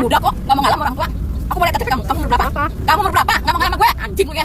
Udah kok, nggak mau ngalah sama orang tua. Aku boleh KTP kamu. Kamu umur berapa? Apa? Kamu umur berapa? Nggak mau ngalah sama gue? Anjing lu ya.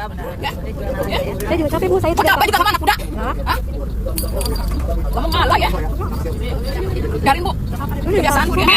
Saya juga capek Bu, saya Kok tidak. capek juga sama anak muda? Hah? Nggak mau ngalah ya? Biarin Bu. Kebiasaan Bu dia.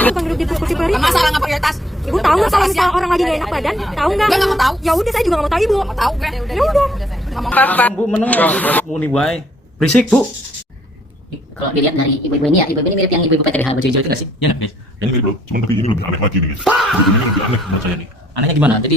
Aku kan duduk di kursi pelari. Masalah nggak prioritas. Ibu tahu nggak kalau misal orang lagi nggak enak badan? Tahu nggak? Gue nggak mau tahu. Ya udah, saya juga nggak mau tahu Ibu. Nggak mau tahu gue. Ya udah. Nggak mau apa. Bu menengah muni wae. Berisik, Bu. Kalau dilihat dari ibu-ibu ini ya, ibu-ibu ini mirip yang ibu-ibu PTBH baju hijau itu nggak sih? Ya nggak, guys? Ini mirip loh, cuman tapi ini lebih aneh lagi nih guys. Ini lebih aneh menurut saya nih. Anehnya gimana? Jadi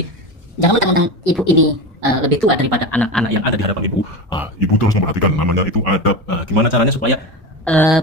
Jangan mentang-mentang ibu ini lebih tua daripada anak-anak yang ada di hadapan ibu. Ibu terus memperhatikan, namanya itu adab. gimana caranya supaya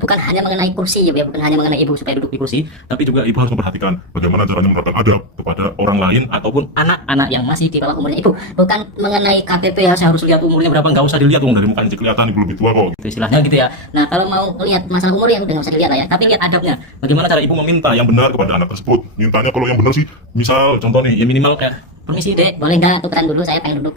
Bukan hanya mengenai kursi ya, bukan hanya mengenai ibu supaya duduk di kursi, tapi juga Ibu harus memperhatikan bagaimana caranya menerapkan adab kepada orang lain ataupun anak-anak yang masih di bawah umurnya ibu. Bukan mengenai KTP ya, saya harus lihat umurnya berapa, nggak usah dilihat, dari mukanya aja kelihatan ibu lebih tua kok. gitu istilahnya gitu ya. Nah, kalau mau lihat masalah umur ya udah nggak usah dilihat lah ya, tapi lihat adabnya. Bagaimana cara ibu meminta Yang benar kepada anak tersebut. Mintanya kalau yang benar sih, misal contoh nih, ya minimal kayak Permisi dek, boleh nggak tukeran dulu, saya pengen duduk,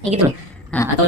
kayak gitu loh. Nah, atau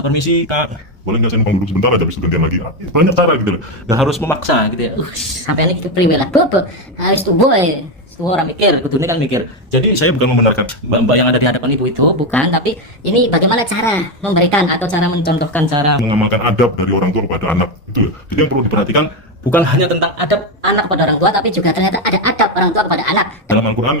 permisi Kak, boleh nggak saya numpang duduk sebentar aja habis itu gantian lagi. Banyak cara gitu loh. nggak harus memaksa gitu ya. sampai ini kita priwe lah, bobo, habis itu boy, semua orang mikir, Kudune kan mikir. Jadi saya bukan membenarkan Mbak-mbak yang ada di hadapan ibu itu bukan, tapi ini bagaimana cara memberikan atau cara mencontohkan cara mengamalkan adab dari orang tua kepada anak itu ya. Jadi yang perlu diperhatikan bukan hanya tentang adab anak pada orang tua, tapi juga ternyata ada adab orang tua kepada anak dalam Al-Quran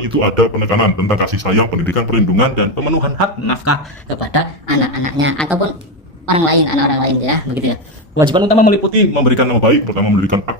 itu ada penekanan tentang kasih sayang, pendidikan, perlindungan, dan pemenuhan hak nafkah. kepada anak-anaknya ataupun orang lain, anak orang lain ya, begitu ya. Kewajiban utama meliputi memberikan nama baik, pertama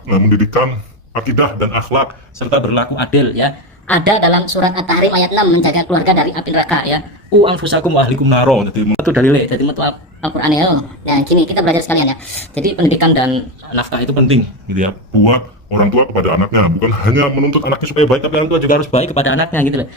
mendidikan akidah dan akhlak. serta berlaku adil ya. Ada dalam surat At-Tahrim ayat 6, menjaga keluarga dari api neraka ya. Anfusakum wa ahlikum naro. Jadi itu dalile. Jadi metu Al-Qur'an ya. Nah, gini kita belajar sekalian ya. Jadi pendidikan dan Nafkah itu penting gitu ya. Buat orang tua kepada anaknya, bukan hanya menuntut anaknya supaya baik, tapi Orang tua juga harus baik kepada anaknya gitu loh.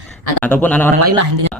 Ataupun anak orang lain lah intinya.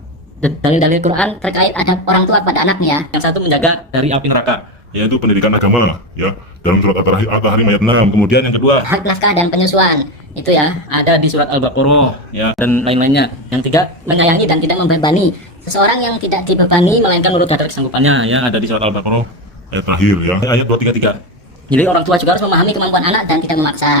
dalil-dalil Quran terkait adab orang tua pada anaknya. Yang satu menjaga dari api neraka. yaitu pendidikan agama ya, dalam surat At-Tahrim ayat 6. Kemudian yang kedua Hak nafkah dan penyusuan itu ya. ada di surat Al-Baqarah ya, dan lain-lainnya. Yang tiga Menyayangi dan tidak membebani seseorang yang tidak dibebani melainkan menurut kadar kesanggupannya. yang ada di surat Al-Baqarah Ayat terakhir ya. ayat 233. Jadi orang tua juga harus memahami kemampuan anak dan tidak memaksa.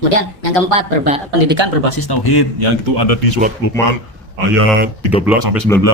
Kemudian yang keempat Pendidikan berbasis tauhid ya. Itu ada di surat Luqman ayat 13 sampai 19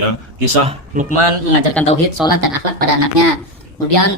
Ya, kisah Luqman mengajarkan tauhid, sholat dan akhlak pada anaknya. Kemudian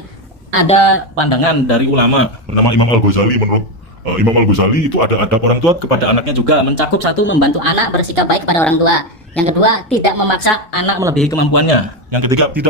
ada pandangan dari ulama bernama Imam Al-Ghazali. Menurut Imam Al-Ghazali itu ada adab orang tua kepada anaknya juga, mencakup satu, membantu anak bersikap baik kepada orang tua. Yang kedua, tidak memaksa anak melebihi kemampuannya. yang ketiga tidak